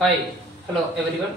Hi hello everyone,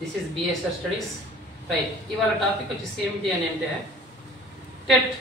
this is BSR studies. Right, ఇవాళ topic వచ్చేసి ఏమిటి అని అంటే టెట్.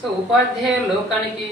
సో ఉపాధ్యాయ లోకానికి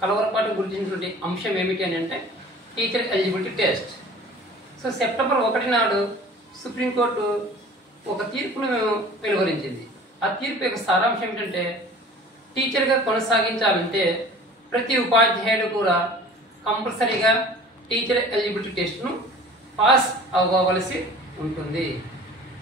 కలవరపాటు గురించినటువంటి అంశం ఏమిటి అని అంటే teacher eligibility test. So September 1 నాడు సుప్రీంకోర్టు ఒక తీర్పును వెలువరించింది. ఆ తీర్పు యొక్క సారాంశం ఏమిటంటే టీచర్గా కొనసాగించాలంటే ప్రతి ఉపాధ్యాయుడు కూడా కంపల్సరీగా టీచర్ ఎలిజిబిలిటీ టెస్ట్ను పాస్ అవ్వవలసి ఉంటుంది.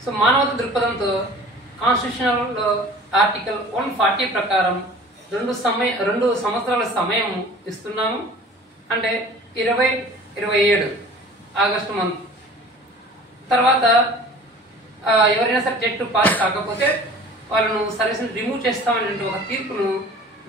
సో మానవత దృక్పథంతో కాన్స్టిట్యూషనల్ ఆర్టికల్ 140 ప్రకారం 2 సంవత్సరాల సమయం ఇస్తున్నాము. అంటే 2027 ఆగస్టు మంత్ తర్వాత ఎవరైనా సరే టెట్ పాస్ కాకపోతే వాళ్ళను సర్వీస్ రిమూవ్ చేస్తామనే ఒక తీర్పును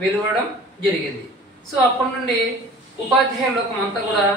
వెలువడడం జరిగింది. సో అప్పటి నుండి ఉపాధ్యాయ లోకం అంతా కూడా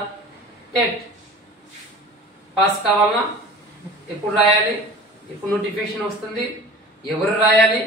టెట్ పాస్ కావాలన్నా ఎప్పుడు రాయాలి, ఎప్పుడు నోటిఫికేషన్ వస్తుంది, ఎవరు రాయాలి,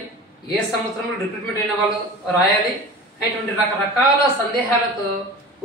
ఏ సంవత్సరంలో రిక్రూట్మెంట్ అయిన వాళ్ళు రాయాలి అనేటువంటి రకరకాల సందేహాలతో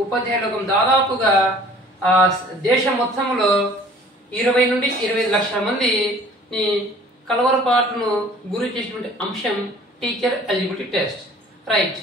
ఉపాధ్యాయ లోకం దాదాపుగా దేశం మొత్తంలో 20 నుండి 25 లక్షల మందిని కలవరపాటును గురి చేసినటువంటి అంశం టీచర్ ఎలిజిబిలిటీ టెస్ట్. రైట్,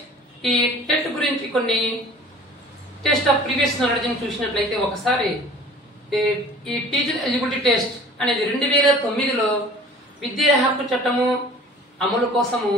ఈ టెట్ గురించి కొన్ని టెస్ట్ ఆఫ్ ప్రీవియస్ నాలెడ్జ్ చూసినట్లయితే ఒకసారి ఈ టీచర్ ఎలిజిబిలిటీ టెస్ట్ అనేది 2009లో విద్యా హక్కు చట్టము అమలు కోసము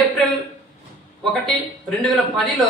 ఏప్రిల్ 1, 2010లో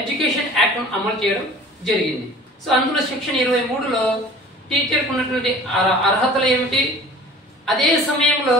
ఎడ్యుకేషన్ యాక్ట్ అమలు చేయడం జరిగింది. సో అందులో సెక్షన్ 23లో టీచర్కు ఉన్నటువంటి అర్హతలు ఏమిటి, అదే సమయంలో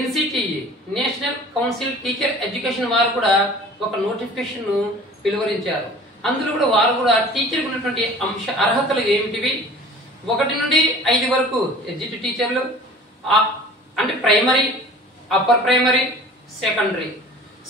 NCTE national council teacher education వారు కూడా ఒక నోటిఫికేషన్ వెలువరించారు. అందులో కూడా వారు కూడా టీచర్కి ఉన్నటువంటి అర్హతలు ఏమిటివి, 1 నుండి 5 వరకు ఎడ్జిట్ టీచర్లు, అంటే primary, upper primary, secondary.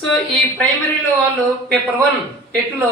So ఈ ప్రైమరీలో వాళ్ళు పేపర్ 1 టెట్లో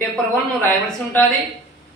పేపర్ 1 రాయవలసి ఉంటుంది.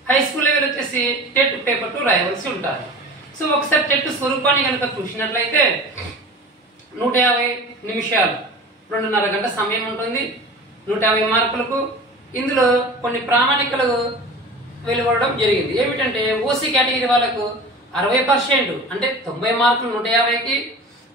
హై స్కూల్ లెవెల్ వచ్చేసి టెట్ పేపర్ 2 రాయవలసి ఉంటుంది. సో ఒకసారి టెట్ స్వరూపాన్ని కనుక చూసినట్లయితే 150 నిమిషాలు 2.5 గంట సమయం ఉంటుంది, 150 మార్కులకు. ఇందులో కొన్ని ప్రామాణికలు వెలువడడం జరిగింది. ఏమిటంటే ఓసీ కేటగిరీ వాళ్ళకు 60%, అంటే 90 మార్కులు 150కి.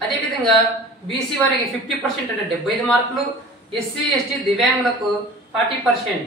అదేవిధంగా బీసీ వారికి 50%, అంటే 75 మార్కులు. ఎస్సీ ఎస్టీ దివ్యాంగులకు 40%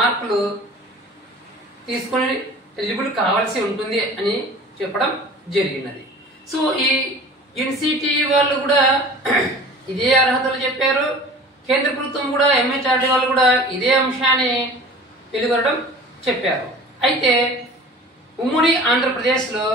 మార్కులు తీసుకుని ఎలిజిబుల్ కావాల్సి ఉంటుంది అని చెప్పడం జరిగినది. సో ఈ ఎన్సిటి వాళ్ళు కూడా ఇదే అర్హతలు చెప్పారు. కేంద్ర ప్రభుత్వం కూడా ఎంహెచ్ఆర్డి వాళ్ళు కూడా ఇదే అంశాన్ని వెలువడడం చెప్పారు. అయితే ఉమ్మడి ఆంధ్రప్రదేశ్లో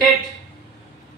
టెట్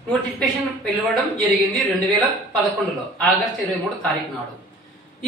నోటిఫికేషన్ వెలువడడం జరిగింది 2011లో ఆగస్టు 23 తారీఖు నాడు.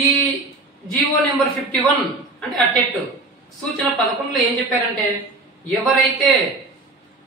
ఈ జీవో నెంబర్ 51, అంటే ఆ టెట్ సూచన 11లో ఏం చెప్పారంటే ఎవరైతే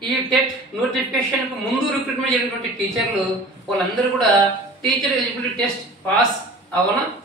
ఈ టెట్ నోటిఫికేషన్ కు ముందు రిక్రూట్మెంట్ జరిగినటువంటి టీచర్లు వాళ్ళందరూ కూడా టీచర్ ఎలిజిబిలిటీ టెస్ట్ పాస్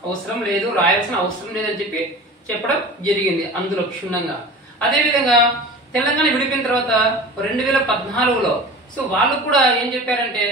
అవసరం లేదు, రాయాల్సిన అవసరం లేదని చెప్పి చెప్పడం జరిగింది అందులో క్షుణ్ణంగా. అదేవిధంగా తెలంగాణ విడిపోయిన తర్వాత 2014లో సో వాళ్ళు కూడా ఏం చెప్పారంటే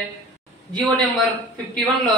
జియో నెంబర్ 51లో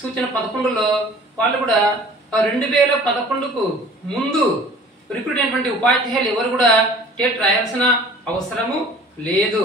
సూచన 11లో వాళ్ళు కూడా 2011కు ముందు రిక్రూట్ అయినటువంటి ఉపాధ్యాయులు ఎవరు కూడా టెట్ రాయాల్సిన అవసరము లేదు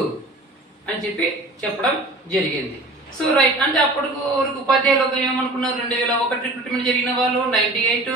అని చెప్పి చెప్పడం జరిగింది. సో రైట్, అంటే అప్పటి వరకు ఉపాధ్యాయులు ఏమనుకున్నారు, 2001 రిక్రూట్మెంట్ జరిగిన వాళ్ళు 98,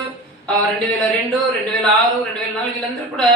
2002, 2006, 2004 వీళ్ళందరూ కూడా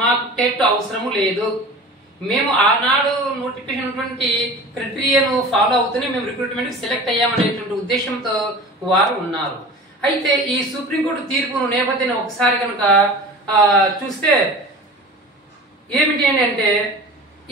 మాకు టెట్ అవసరము లేదు, మేము ఆనాడు నోటిఫికేషన్ ఉన్నటువంటి క్రైటీరియాను ఫాలో అవుతూనే మేము రిక్రూట్మెంట్ సెలెక్ట్ అయ్యామనేటువంటి ఉద్దేశంతో వారు ఉన్నారు. అయితే ఈ సుప్రీంకోర్టు తీర్పును నేపథ్యాన్ని ఒకసారి కనుక చూస్తే ఏమిటి అంటే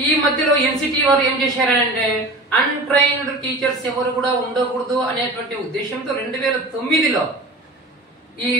ఈ మధ్యలో ఎన్సిటి వారు ఏం చేశారంటే అన్ట్రైన్డ్ టీచర్స్ ఎవరు కూడా ఉండకూడదు అనేటువంటి ఉద్దేశంతో 2009లో ఈ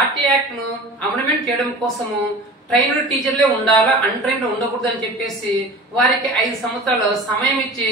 ఆర్టీ యాక్ట్ ను అమెండ్మెంట్ చేయడం కోసము ట్రైన్డ్ టీచర్లే ఉండాలా, అన్ట్రైన్డ్ ఉండకూడదు అని చెప్పేసి వారికి 5 సంవత్సరాలు సమయం ఇచ్చి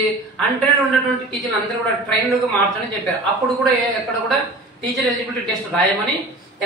అన్ట్రైన్డ్ ఉన్నటువంటి టీచర్లు అందరూ కూడా ట్రైన్డ్ గా మార్చని చెప్పారు. అప్పుడు కూడా ఎక్కడ కూడా టీచర్ ఎలిజిబిలిటీ టెస్ట్ రాయమని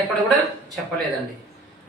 ఎక్కడ కూడా చెప్పలేదండి.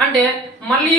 అంటే మళ్ళీ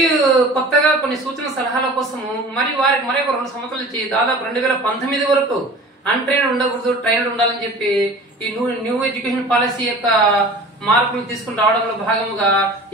కొత్తగా కొన్ని సూచన సలహాల కోసము వారికి మరొక 2 సంవత్సరాలు ఇచ్చి దాదాపు 2019 వరకు అన్ట్రైన్డ్ ఉండకూడదు, ట్రైన్డ్ ఉండాలని చెప్పి ఈ న్యూ ఎడ్యుకేషన్ పాలసీ యొక్క మార్పులు తీసుకుని రావడంలో భాగంగా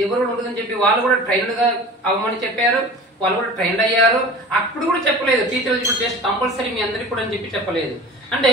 ఎవరు ఉండదని చెప్పి వాళ్ళు కూడా ట్రైన్డ్ గా అవ్వమని చెప్పారు. వాళ్ళు కూడా ట్రైన్డ్ అయ్యారు. అప్పుడు కూడా చెప్పలేదు టీచర్ ఎలిజిబిలిటీ టెస్ట్ కంపల్సరీ మీ అందరికి కూడా అని చెప్పి చెప్పలేదు. అంటే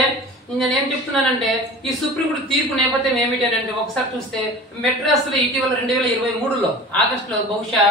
నేను ఏం చెప్తున్నానంటే ఈ సుప్రీంకోర్టు తీర్పు నేపథ్యం ఏమిటి అంటే ఒకసారి చూస్తే మెడ్రాస్ లో ఇటీవల 2023లో ఆగస్టులో బహుశా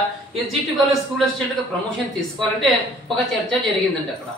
ఎగ్జిక్యూటివ్ లో స్కూల్ అసిస్టెంట్ గా ప్రమోషన్ తీసుకోవాలంటే ఒక చర్చ జరిగిందండి. అక్కడ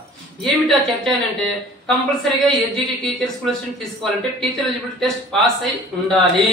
ఏమిటి ఆ చర్చ అంటే కంపల్సరీగా ఎగ్జిక్యూటివ్ టీచర్ స్కూల్ అసిస్టెంట్ తీసుకోవాలంటే టీచర్ ఎలిజిబిలిటీ టెస్ట్ పాస్ అయి ఉండాలి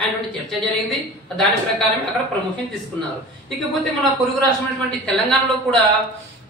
అనేటువంటి చర్చ జరిగింది. దాని ప్రకారం అక్కడ ప్రమోషన్ తీసుకున్నారు. ఇకపోతే మన పొరుగు రాష్ట్రం తెలంగాణలో కూడా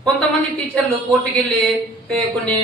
కొంతమంది టీచర్లు కోర్టుకి వెళ్ళి కొన్ని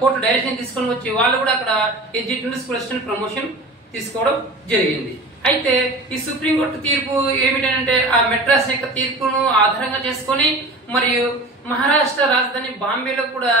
కోర్టు డైరెక్షన్ తీసుకొని వచ్చి వాళ్ళు కూడా అక్కడ ఎగ్జిక్యూటివ్ స్కూల్ అసిస్టెంట్ ప్రమోషన్ తీసుకోవడం జరిగింది. అయితే ఈ సుప్రీంకోర్టు తీర్పు ఏమిటంటే ఆ మెడ్రాస్ యొక్క తీర్పును ఆధారంగా చేసుకొని మరియు మహారాష్ట్ర రాజధాని బాంబేలో కూడా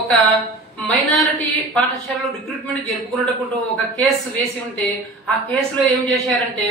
ఒక మైనారిటీ పాఠశాలలో రిక్రూట్మెంట్ జరుపుకున్నట్టు ఒక కేసు వేసి ఉంటే ఆ కేసులో ఏం చేశారంటే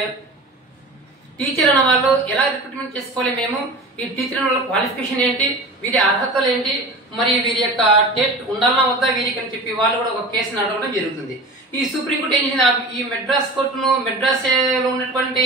టీచర్ అన్న వాళ్ళు ఎలా రిక్రూట్మెంట్ చేసుకోవాలి, మేము ఈ టీచర్ అన్న వాళ్ళ క్వాలిఫికేషన్ ఏంటి, వీరి అర్హతలు ఏంటి, మరి వీరి యొక్క టెట్ ఉండాలన్నా వద్దా వీరికి అని చెప్పి వాళ్ళు కూడా ఒక కేసును అడగడం జరుగుతుంది. ఈ సుప్రీంకోర్టు ఏం చేసింది, ఈ మెడ్రాస్ కోర్టును మెడ్రాస్ లో ఉన్నటువంటి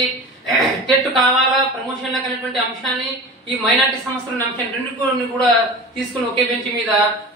టెట్ కావాలా ప్రమోషన్ అనేటువంటి అంశాన్ని ఈ మైనార్టీ సంస్థల అంశాన్ని రెండు కూడా తీసుకుని ఒకే బెంచ్ మీద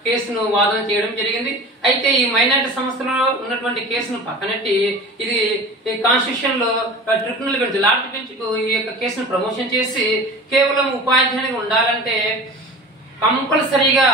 కేసును వాదన చేయడం జరిగింది. అయితే ఈ మైనార్టీ సంస్థలో ఉన్నటువంటి కేసును పక్కనెట్టి ఇది కాన్స్టిట్యూషన్ లో ట్రిబ్యునల్ బెంచ్ లార్జ్ బెంచ్ కు ఈ యొక్క కేసును ప్రమోషన్ చేసి కేవలం ఉపాధ్యాయునిగా ఉండాలంటే కంపల్సరీగా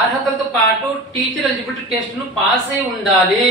అర్హతలతో పాటు టీచర్ ఎలిజిబిలిటీ టెస్ట్ ను పాస్ అయి ఉండాలి,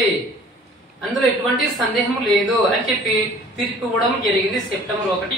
అందులో ఎటువంటి సందేహం లేదు అని చెప్పి తీర్పు ఇవ్వడం జరిగింది సెప్టెంబర్ 1,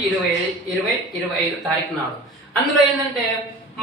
2025 తారీఖు నాడు. అందులో ఏంటంటే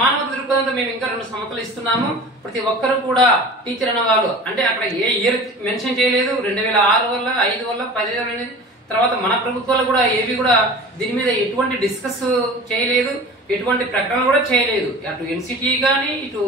మానవ దృక్పథంతో మేము ఇంకా 2 సంవత్సరాలు ఇస్తున్నాము, ప్రతి ఒక్కరు కూడా టీచర్ అనే వాళ్ళు అంటే అక్కడ ఏ ఇయర్ మెన్షన్ చేయలేదు, 2006 వల్ల 5 వల్ల 10 అనేది తర్వాత మన ప్రభుత్వాలు కూడా ఏవి కూడా దీని మీద ఎటువంటి డిస్కస్ చేయలేదు, ఎటువంటి ప్రకటన కూడా చేయలేదు. అటు ఎన్సిటి గానీ ఇటు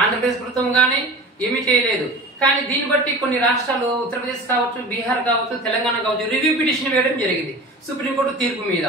ఆంధ్రప్రదేశ్ ప్రభుత్వం గానీ ఏమీ చేయలేదు. కానీ దీన్ని బట్టి కొన్ని రాష్ట్రాలు ఉత్తరప్రదేశ్ కావచ్చు, బీహార్ కావచ్చు, తెలంగాణ కావచ్చు రివ్యూ పిటిషన్ వేయడం జరిగింది సుప్రీంకోర్టు తీర్పు మీద.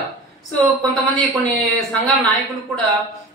సో కొంతమంది కొన్ని సంఘాల నాయకులు కూడా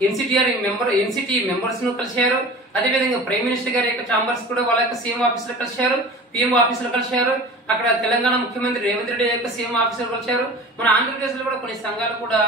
ఎన్సిటి మెంబర్స్ ను కలిశారు. అదేవిధంగా ప్రైమ్ మినిస్టర్ గారి యొక్క ఛాంబర్స్ కూడా వాళ్ళ యొక్క సీఎం ఆఫీసులో కలిశారు, పిఎం ఆఫీసులో కలిశారు. అక్కడ తెలంగాణ ముఖ్యమంత్రి రేవంత్ రెడ్డి యొక్క సీఎం ఆఫీసులో కలిశారు. మన ఆంధ్రప్రదేశ్ లో కూడా కొన్ని సంఘాలు కూడా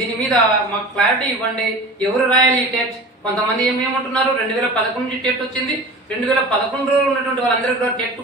దీని మీద మాకు క్లారిటీ ఇవ్వండి, ఎవరు రాయాలి ఈ టెట్. కొంతమంది ఏమంటున్నారు 2011 టెట్ వచ్చింది, 2011లో ఉన్నటువంటి వాళ్ళందరూ కూడా టెట్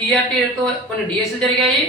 టీఆర్టీ తో కొన్ని డిఎస్లు జరిగాయి,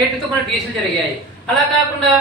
టెట్ తో కొన్ని డిఎస్లు జరిగాయి. అలా కాకుండా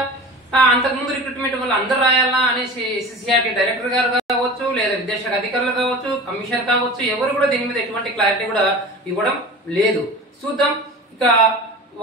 అంతకుముందు రిక్రూట్మెంట్ వల్ల అందరూ రాయాలా అనేసి సిసిఆర్టీ డైరెక్టర్ గారు కావచ్చు, లేదా విద్యాశాఖ అధికారులు కావచ్చు, కమిషనర్ కావచ్చు, ఎవరు కూడా దీని మీద ఎటువంటి క్లారిటీ కూడా ఇవ్వడం లేదు. చూద్దాం, ఇక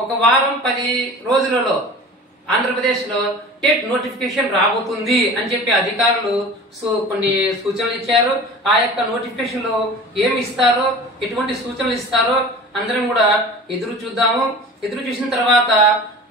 1 వారం 10 రోజులలో ఆంధ్రప్రదేశ్ లో టెట్ నోటిఫికేషన్ రాబోతుంది అని చెప్పి అధికారులు కొన్ని సూచనలు ఇచ్చారు. ఆ యొక్క నోటిఫికేషన్ లో ఏమి ఇస్తారో, ఎటువంటి సూచనలు ఇస్తారో అందరం కూడా ఎదురు చూద్దాము. ఎదురు చూసిన తర్వాత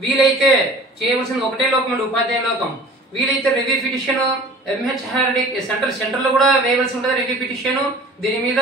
వీలైతే చేయవలసిన ఒకటే లోకం అండి, ఉపాధ్యాయ లోకం. వీలైతే రివ్యూ పిటిషన్ ఎంహెచ్ఆర్డి సెంటర్ లో కూడా వేయవలసి ఉంటుంది. రివ్యూ పిటిషన్ దీని మీద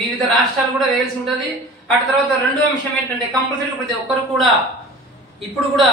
వివిధ రాష్ట్రాలు కూడా వేయాల్సి ఉంటుంది. అటు తర్వాత రెండో అంశం ఏంటంటే కంపల్సరీ ప్రతి ఒక్కరు కూడా ఇప్పుడు కూడా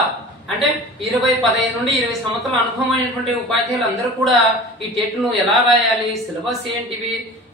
అంటే 15 నుండి 20 సంవత్సరాల అనుభవం అయినటువంటి ఉపాధ్యాయులు అందరూ కూడా ఈ టెట్ ను ఎలా రాయాలి, సిలబస్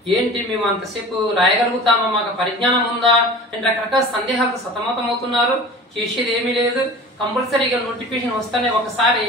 ఏంటి, మేము అంతసేపు రాయగలుగుతామా, మాకు పరిజ్ఞానం ఉందా అని రకరకాల సందేహాలకు సతమతం అవుతున్నారు. చేసేది ఏమీ లేదు. కంపల్సరీగా నోటిఫికేషన్ వస్తేనే ఒకసారి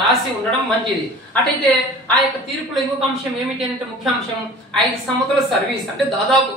రాసి ఉండడం మంచిది. అటైతే ఆ యొక్క తీర్పులో ఇంకొక అంశం ఏమిటి అంటే ముఖ్యాంశం 5 సంవత్సరాల సర్వీస్ అంటే దాదాపు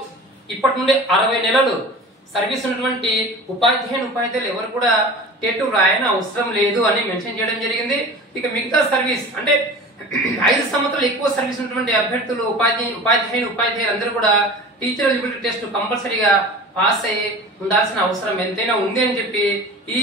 ఇప్పటి నుండి 60 నెలలు సర్వీస్ ఉన్నటువంటి ఉపాధ్యాయులు ఎవరు కూడా టెట్ రాయని అవసరం లేదు అని మెన్షన్ చేయడం జరిగింది. ఇక మిగతా సర్వీస్ అంటే 5 సంవత్సరాలు ఎక్కువ సర్వీస్ ఉన్నటువంటి అభ్యర్థులు ఉపాధ్యాయులు అందరూ కూడా టీచర్ ఎలిజిబిలిటీ టెస్ట్ కంపల్సరీగా పాస్ అయ్యి ఉండాల్సిన అవసరం ఎంతైనా ఉంది అని చెప్పి ఈ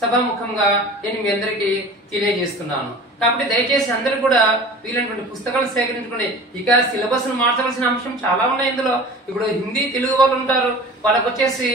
సభాముఖంగా నేను మీ అందరికీ తెలియజేస్తున్నాను. కాబట్టి దయచేసి అందరూ కూడా వీలైనటువంటి పుస్తకాలు సేకరించుకుని ఇక సిలబస్ ను మార్చవలసిన అంశం చాలా ఉన్నాయి. ఇందులో ఇప్పుడు హిందీ తెలుగు వాళ్ళు ఉంటారు, వాళ్ళకి వచ్చేసి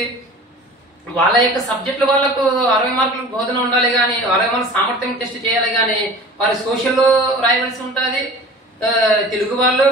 వాళ్ళ యొక్క సబ్జెక్టులు వాళ్ళకు 60 మార్కులకు బోధన ఉండాలి కానీ 60 మార్కులు సామర్థ్యం టెస్ట్ చేయాలి కానీ వారి సోషల్లో రాయవలసి ఉంటుంది. తెలుగు వాళ్ళు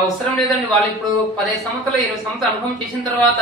అవసరం లేదండి. వాళ్ళు ఇప్పుడు 15 సంవత్సరాలు 20 సంవత్సరాలు అనుభవం చేసిన తర్వాత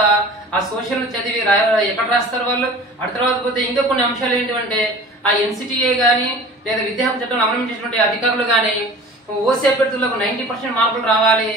ఆ సోషల్ చదివి ఎక్కడ రాస్తారు వాళ్ళు. ఆ తర్వాత పోతే ఇంకా కొన్ని అంశాలు ఏంటంటే ఆ ఎన్సిటిఏ గానీ లేదా విద్యాహక్కు చట్టం అవలంబించినటువంటి అధికారులు గానీ ఓసీ అభ్యర్థులకు 90% మార్కులు రావాలి,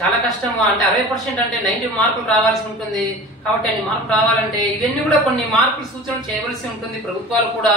చాలా కష్టం. అంటే 60% అంటే 90 మార్కులు రావాల్సి ఉంటుంది. కాబట్టి అన్ని మార్కులు రావాలంటే ఇవన్నీ కూడా కొన్ని మార్కులు సూచనలు చేయవలసి ఉంటుంది. ప్రభుత్వాలు కూడా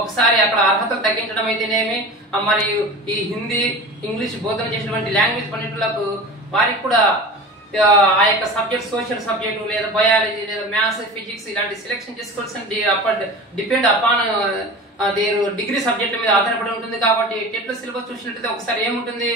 ఒకసారి అక్కడ అర్హతలు తగ్గించడం అయితేనేమి, మరియు ఈ హిందీ ఇంగ్లీష్ బోధన చేసినటువంటి లాంగ్వేజ్ పండితులకు వారికి కూడా ఆ యొక్క సబ్జెక్ట్ సోషల్ సబ్జెక్టు లేదా బయాలజీ లేదా మ్యాథ్స్ ఫిజిక్స్ ఇలాంటి సెలెక్షన్ చేసుకోవాల్సిన depend upon there degree subject మీద ఆధారపడి ఉంటుంది. కాబట్టి టెట్ సిలబస్ చూసినట్లయితే ఒకసారి ఏముంటుంది,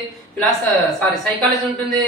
సైకాలజీ ఉంటుంది,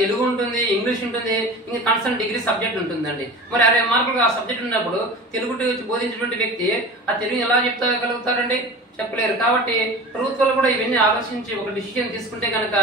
తెలుగు ఉంటుంది, ఇంగ్లీష్ ఉంటుంది, ఇంకా కన్సర్న్ డిగ్రీ సబ్జెక్ట్ ఉంటుందండి. మరి 60 మార్కులు ఆ సబ్జెక్ట్ ఉన్నప్పుడు తెలుగు బోధించినటువంటి వ్యక్తి ఆ తెలుగు ఎలా చెప్తాగలుగుతారండి? చెప్పలేరు. కాబట్టి ప్రభుత్వాలు కూడా ఇవన్నీ ఆలోచించి ఒక డిసిషన్ తీసుకుంటే కనుక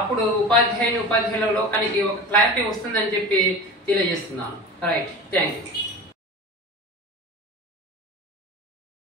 అప్పుడు ఉపాధ్యాయుల లోకానికి ఒక క్లారిటీ వస్తుందని చెప్పి తెలియజేస్తున్నాను. Right, thank you.